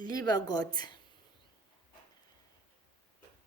Lieber Gott,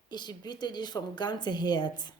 ich bitte dich vom ganzen Herzen,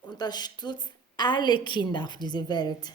unterstütze alle Kinder auf dieser Welt.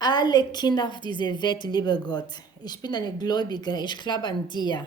Alle Kinder auf dieser Welt, lieber Gott. Ich bin eine Gläubige, ich glaube an dir.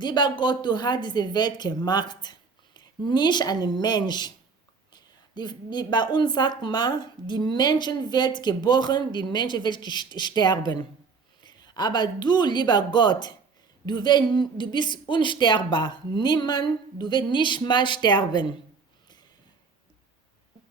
Lieber Gott, du hast diese Welt gemacht, nicht ein Mensch. Bei uns sagt man, die Menschen wird geboren, die Menschen wird sterben. Aber du, lieber Gott, du bist unsterbbar. Niemand, du wirst nicht mal sterben.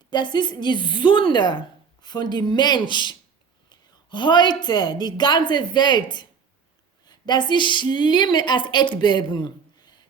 Das ist die Sünde von dem Mensch. Heute, die ganze Welt, das ist schlimmer als Erdbeben.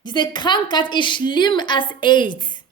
Diese Krankheit ist schlimmer als AIDS.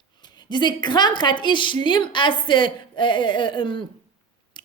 Diese Krankheit ist schlimmer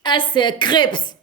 als Krebs.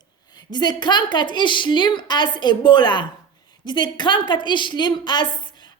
Diese Krankheit ist schlimm als Ebola. Diese Krankheit ist schlimm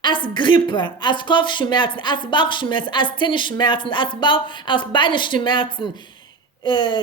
als Grippe, als Kopfschmerzen, als Bauchschmerzen, als Zähneschmerzen, als Beinschmerzen.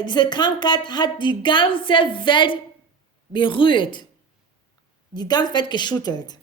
Diese Krankheit hat die ganze Welt berührt. Die ganze Welt geschüttelt.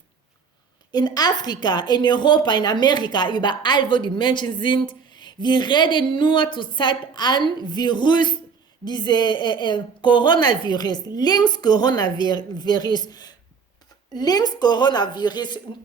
In Afrika, in Europa, in Amerika, überall, wo die Menschen sind, wir reden nur zurzeit an Virus, diese Coronavirus, links Coronavirus,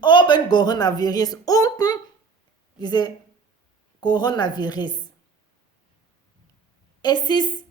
oben Coronavirus, unten diese Coronavirus. Es ist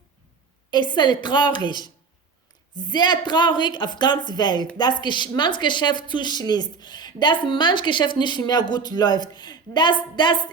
traurig, sehr traurig auf ganz Welt, dass manches Geschäft zuschließt, dass manches Geschäft nicht mehr gut läuft, dass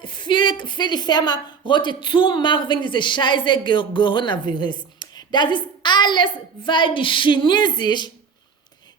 viele Firmen heute zumachen wegen dieser scheiße Coronavirus. Das ist alles, weil die Chinesisch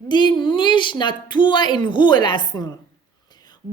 die nicht Natur in Ruhe lassen.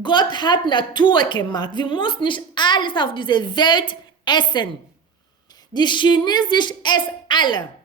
Gott hat Natur gemacht. Wir müssen nicht alles auf dieser Welt essen. Die Chinesisch essen alle.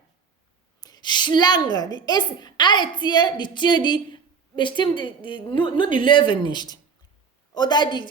Schlange, die essen alle Tiere, die bestimmt nur die Löwen nicht. Oder die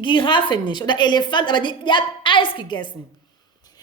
Giraffen nicht. Oder Elefanten, aber die haben alles gegessen.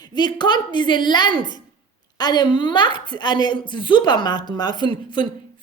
Wie konnte dieses Land einen Supermarkt machen, von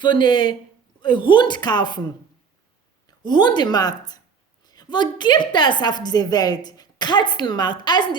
Hund kaufen? Hundemarkt. Wo gibt das auf dieser Welt? Katzenmarkt. Also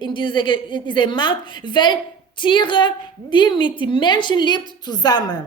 in diesem Markt werden Tiere, die mit Menschen leben, zusammen.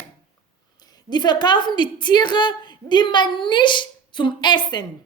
Die verkaufen die Tiere, die man nicht zum Essen.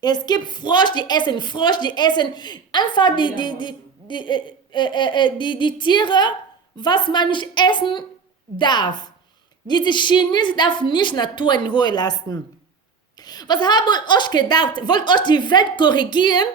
Es gibt Frosch, die essen einfach die Tiere, was man nicht essen darf. Diese Chinesen darf nicht Natur in Ruhe lassen. Was haben wir euch gedacht? Wollt euch die Welt korrigieren?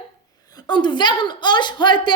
Und während euch heute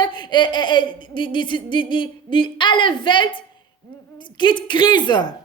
die alle Welt gibt Krise.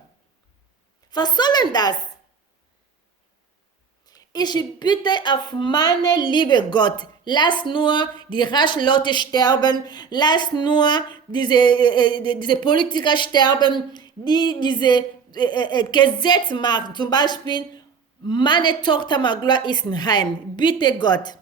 Was soll denn das? Ich bitte auf meine liebe Gott, lass nur die reichen Leute sterben, lass nur diese Politiker sterben, die diese Gesetze machen. Zum Beispiel, meine Tochter Magloa ist im Heim. Bitte Gott,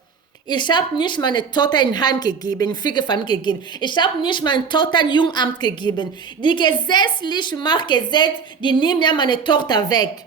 ich habe nicht meine Tochter in Heim gegeben, in Pflegefamilie gegeben. Ich habe nicht meine Tochter in Jugendamt gegeben. Die gesetzlich macht Gesetz, die nehmen ja meine Tochter weg.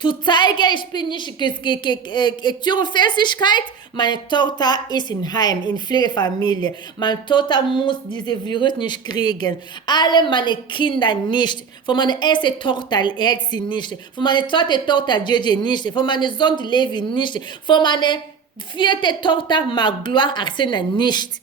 Zu zeigen, ich bin nicht Türfestigkeit, meine Tochter ist in Heim, in Pflegefamilie. Meine Tochter muss diese Virus nicht kriegen. Alle meine Kinder nicht. Von meiner ersten Tochter Elsie nicht. Von meiner zweiten Tochter JJ nicht. Von meinem Sohn Levi nicht. Von meiner vierten Tochter Magloa Arsena nicht.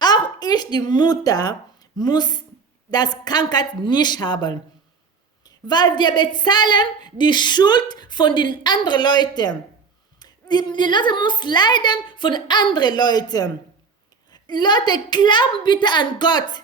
Auch ich, die Mutter, muss das Krankheit nicht haben. Weil wir bezahlen die Schuld von den anderen Leuten. Die Leute müssen leiden von anderen Leuten. Leute, glauben bitte an Gott.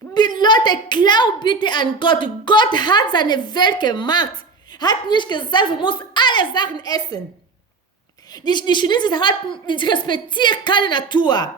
Leute, glauben bitte an Gott. Gott hat seine Welt gemacht. Hat nicht gesagt, wir müssen alle Sachen essen. Die Chinesen respektieren keine Natur.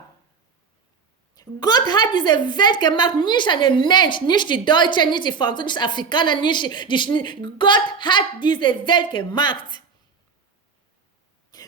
Gott hat diese Welt gemacht, nicht ein Mensch, nicht die Deutschen, nicht die Franzosen, nicht die Afrikaner, nicht die Chinesen. Gott hat diese Welt gemacht.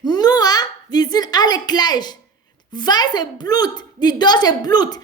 Nur, wir sind alle gleich. Weiße Blut, die deutsche Blut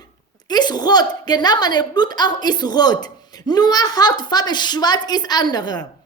ist rot, genau meine Blut auch ist rot. Nur Hautfarbe schwarz ist andere.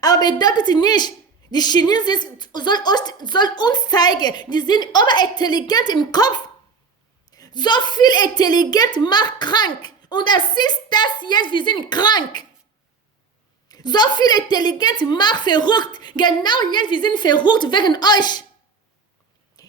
Aber bedeutet nicht, die Chinesen soll uns zeigen, die sind oberintelligent im Kopf. So viel Intelligenz macht krank. Und das ist das jetzt, wir sind krank. So viel Intelligenz macht verrückt. Genau jetzt, wir sind verrückt wegen euch.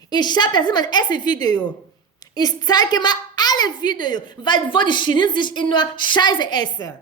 Ich habe, das ist mein erstes Video. Ich zeige mal alle Videos, wo die Chinesen sich nur Scheiße essen.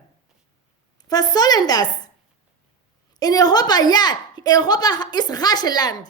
Was soll denn das? In Europa, ja, Europa ist ein reiches Land.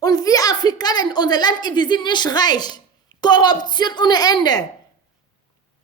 Und wir Afrikaner in unserem Land, wir sind nicht reich. Korruption ohne Ende.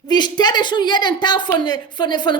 Wir sterben schon jeden Tag von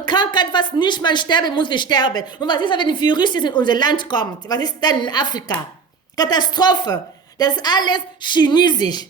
Krankheit, was nicht man sterben muss, wir sterben. Und was ist, wenn ein Virus jetzt in unser Land kommt? Was ist dann in Afrika? Katastrophe. Das ist alles chinesisch.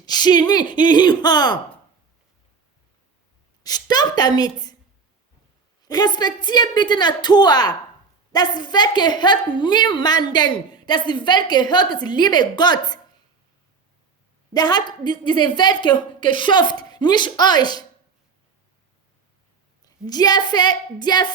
Stopp damit. Respektiert bitte Natur. Das Welt gehört niemandem. Das Welt gehört das liebe Gott. Der hat diese Welt geschafft, nicht euch. Dieu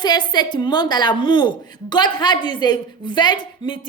fait cet monde à l'amour. Gott hat diese Welt mit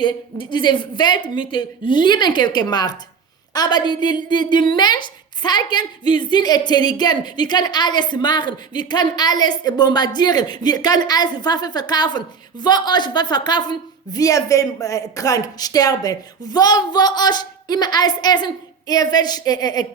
Liebe gemacht. Aber die Menschen zeigen, wir sind intelligent, wir können alles machen, wir können alles bombardieren, wir können alles Waffen verkaufen. Wo euch Waffen verkaufen, wir werden krank, sterben. Wo euch immer alles essen, ihr werdet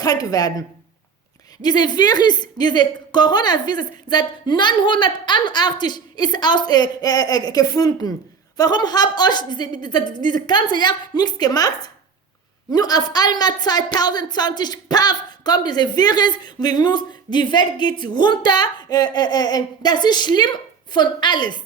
krank werden. Diese Coronavirus seit 1981 ist gefunden. Warum habt euch diese ganze Jahr nichts gemacht? Nur auf einmal 2020, paf, kommt dieser Virus, die Welt geht runter. Das ist schlimm von alles.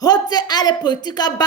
Heute alle Politiker,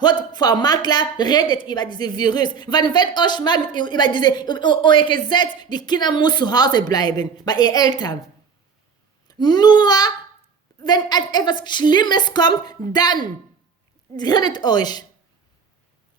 heute Frau Makler redet über dieses Virus. Wann wird euch mal über euer Gesetz, die Kinder müssen zu Hause bleiben, bei ihren Eltern. Nur, wenn etwas Schlimmes kommt, dann redet euch.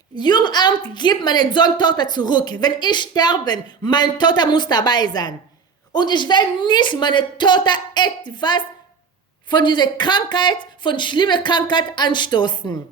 Jugendamt gibt meine Sohn Tochter zurück. Wenn ich sterbe, meine Tochter muss dabei sein. Und ich werde nicht meine Tochter etwas von dieser Krankheit, von schlimmer Krankheit anstoßen.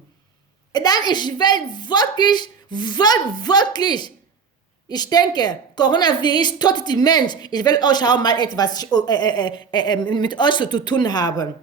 Dann ich werde wirklich, ich denke, Coronavirus tötet die Mensch. Ich will euch auch mal etwas mit euch zu tun haben.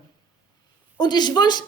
Und ich wünsche,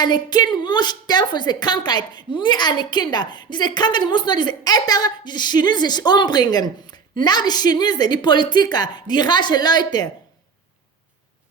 ein Kind muss sterben von dieser Krankheit. Nie eine Kinder. Diese Krankheit muss nur diese Ältere, diese Chinesen sich umbringen. Nach die Chinesen, die Politiker, die reichen Leute.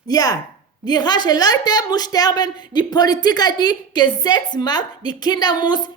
Ja. Die reichen Leute müssen sterben, die Politiker, die Gesetze machen, die Kinder müssen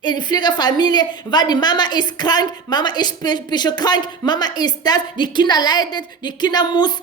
in die Pflegefamilie, weil die Mama ist krank, Mama ist krank, Mama ist das, die Kinder leiden, die Kinder müssen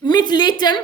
mitleiden.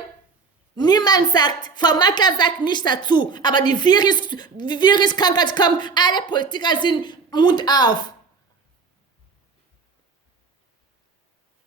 Niemand sagt, Frau Makler sagt nichts dazu, aber die Viruskrankheit kommt, alle Politiker sind Mund auf.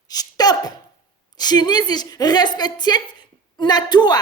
Stopp! Chinesisch respektiert Natur.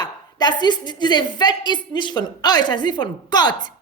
Diese Welt ist nicht von euch, das ist von Gott.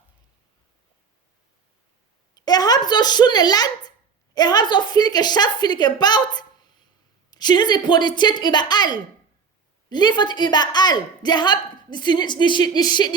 Ihr habt so schönes Land, ihr habt so viel geschafft, viel gebaut. Chinesen produziert überall, liefert überall. Die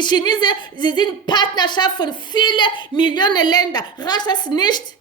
Chinesen, sie sind Partnerschaft von vielen Millionen Ländern. Reicht das nicht?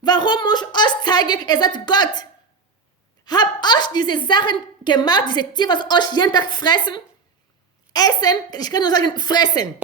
Warum muss ich euch zeigen, ihr seid Gott? Habt euch diese Sachen gemacht, diese Tiere, was euch jeden Tag fressen? Essen, ich kann nur sagen, fressen.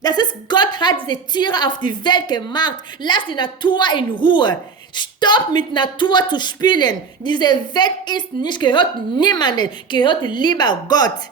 Das ist, Gott hat diese Tiere auf die Welt gemacht. Lasst die Natur in Ruhe. Stopp mit Natur zu spielen. Diese Welt gehört niemandem, gehört lieber Gott.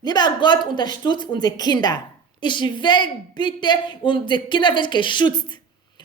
Lieber Gott, unterstützt unsere Kinder. Ich will bitte, unsere Kinder werden geschützt.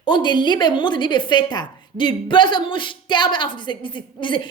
Und die liebe Mutter, die liebe Väter. Die Böse muss sterben auf diese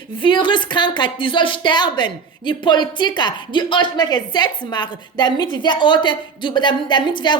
Viruskrankheit, die soll sterben. Die Politiker, die euch mal Gesetze machen, damit wir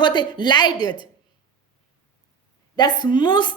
heute leidet. Das muss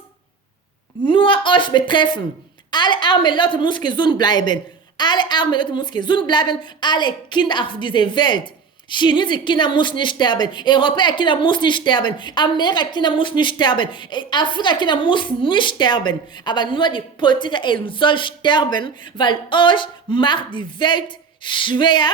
nur euch betreffen. Alle armen Leute müssen gesund bleiben. Alle armen Leute müssen gesund bleiben. Alle Kinder auf dieser Welt. Chinesische Kinder müssen nicht sterben. Europäer Kinder müssen nicht sterben. Amerika Kinder müssen nicht sterben. Afrika Kinder müssen nicht sterben. Aber nur die Politiker soll sterben, weil euch macht die Welt schwer.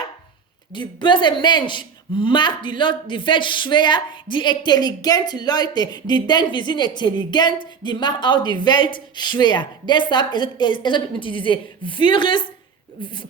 Die böse Mensch macht die Welt schwer. Die intelligenten Leute, die denken, wir sind intelligent, die machen auch die Welt schwer. Deshalb ist mit diesem Virus,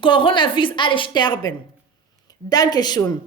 Coronavirus, alle sterben. Dankeschön.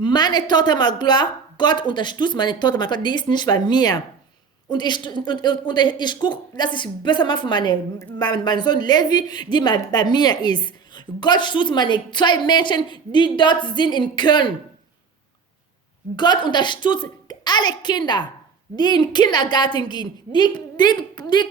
Meine Tochter Magloire, Gott unterstützt meine Tochter Magloire, die ist nicht bei mir. Und ich gucke, dass ich besser mache für meinen Sohn Levi, die bei mir ist. Gott schützt meine 2 Menschen, die dort sind in Köln. Gott unterstützt alle Kinder, die in den Kindergarten gehen, die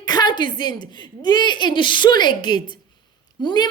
krank sind, die in die Schule gehen. Nie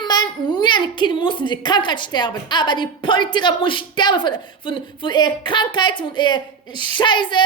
ein Kind muss in die Krankheit sterben, aber die Politiker müssen sterben von ihrer Krankheit und ihrer Scheiße,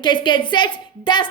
Gesetz, das,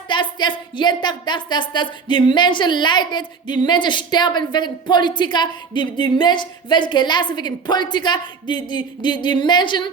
jeden Tag das. Die Menschen leiden, die Menschen sterben wegen Politiker, die Menschen werden gelassen wegen Politiker, die Menschen,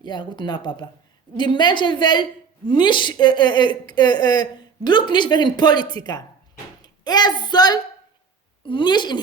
ja, guten Abend, Papa. Die Menschen werden nicht glücklich wegen Politiker. Er soll nicht in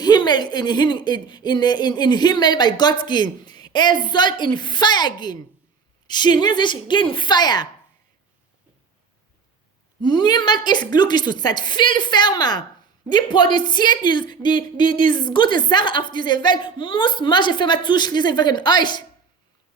Himmel bei Gott gehen. Er soll in Feuer gehen. Chinesisch gehen Feuer. Niemand ist glücklich zurzeit. Viele Firmen, die produzieren die gute Sache auf dieser Welt, muss manche Firmen zuschließen wegen euch.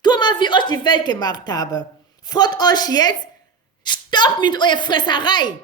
Guck mal, wie euch die Welt gemacht habe. Freut euch jetzt. Stopp mit eurer Fresserei.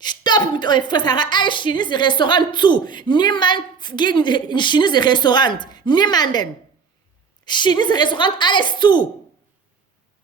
Stopp mit eurer Fresserei. Alle chinesische Restaurants zu. Niemand geht in ein chinesisches Restaurant. Niemanden. Chinesische Restaurant, alles zu.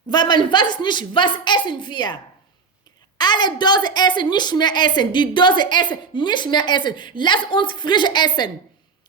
Weil man weiß nicht, was essen wir. Alle Dose essen, nicht mehr essen. Die Dose essen, nicht mehr essen. Lass uns frisch essen.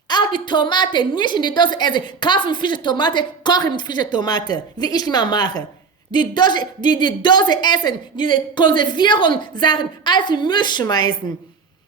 Auch die Tomate nicht in die Dose essen. Kaufen frische Tomate, kochen mit frischer Tomate. Wie ich immer mache. Die Dose essen, diese Konservierungssachen, alles in Müll schmeißen.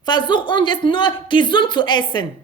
Versuch uns jetzt nur gesund zu essen.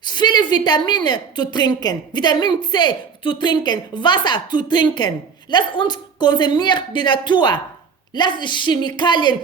Viele Vitamine zu trinken, Vitamin C zu trinken, Wasser zu trinken. Lass uns konsumieren die Natur. Lass die Chemikalien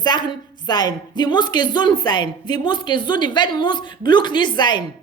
Sachen sein. Wir müssen gesund sein. Die Welt muss glücklich sein.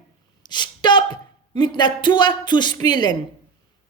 Stopp mit Natur zu spielen.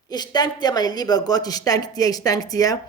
Ich danke dir, mein lieber Gott, ich danke dir.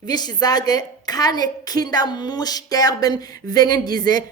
Wie ich sage, keine Kinder muss sterben wegen dieses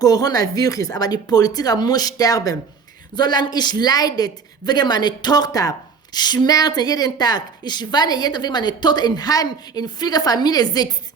Coronavirus, aber die Politiker muss sterben. Solange ich leide wegen meiner Tochter, Schmerzen jeden Tag, ich weine jeden Tag, wegen meiner Tochter in Heim, in Pflegefamilie sitzt,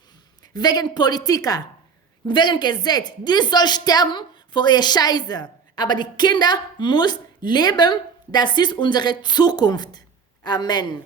wegen Politiker, wegen Gesetz, die soll sterben vor ihrer Scheiße. Aber die Kinder müssen leben, das ist unsere Zukunft. Amen.